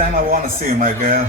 time I wanna see you, my girl.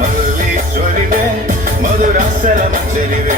Mallishwarive, madhurasala manjalive,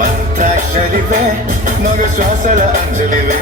mantrasharive, magashwasala anjalive.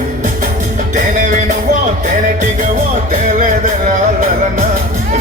Tenevi nuvo, tenetigo, teledaralana.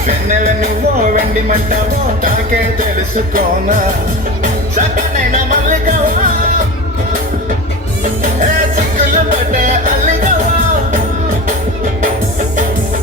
Fennela nuvo, vendi mantavo, take telusukona. Sakanena mallikava, chikulu pate alligava.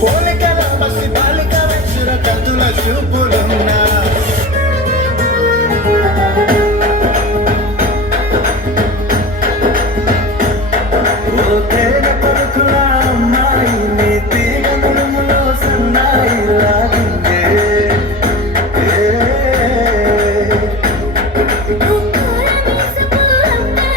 Polikala basi balika vechura katula shupulunna.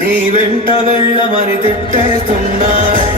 నీ వెంట వెళ్ళమని తిట్టేస్తున్నాయి,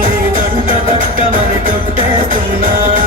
నీ జంట దక్కమని కొట్టేస్తున్నాయి.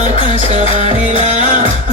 ఆకాశవాణిలా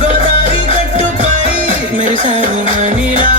గోదావరి గట్టుపై మెరిసావు మణిలా,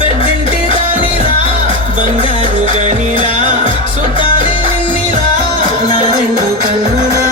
పెద్దింటి దానిలా బంగారు గనిలా, సుతాలి నిన్నిలా నా రెండు కన్నులా,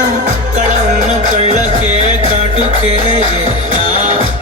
కళ ఉన్న కళ్ళకే కాటుకే ఎలా,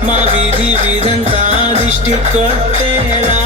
మా వీధి వీధంతా దిష్టి కొట్టేలా,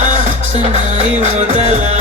సన్నాయి మొదలా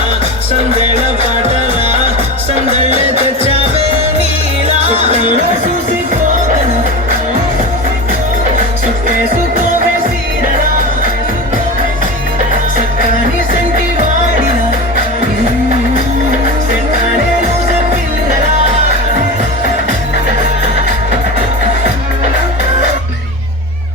సందెళ పాటలా, సందళ్ళే తెచ్చావే నీలా.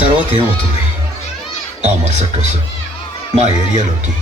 తర్వాత ఏమవుతుంది? ఆ మరుసటి రోజు మా ఏరియాలోకి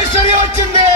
ఐశ్వర్య వచ్చింది.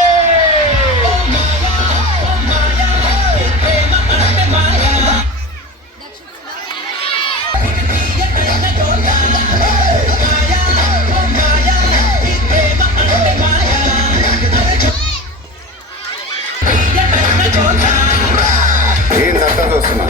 ఏం దత్తా చూస్తున్నా?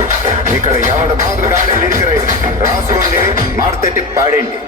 ఇక్కడ ఎవడ మాదిరి గాడి లిరిక్ రైడ్ రాసుకోండి, మాడతెట్టి పాడండి.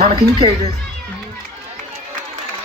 మనకి ఇంకా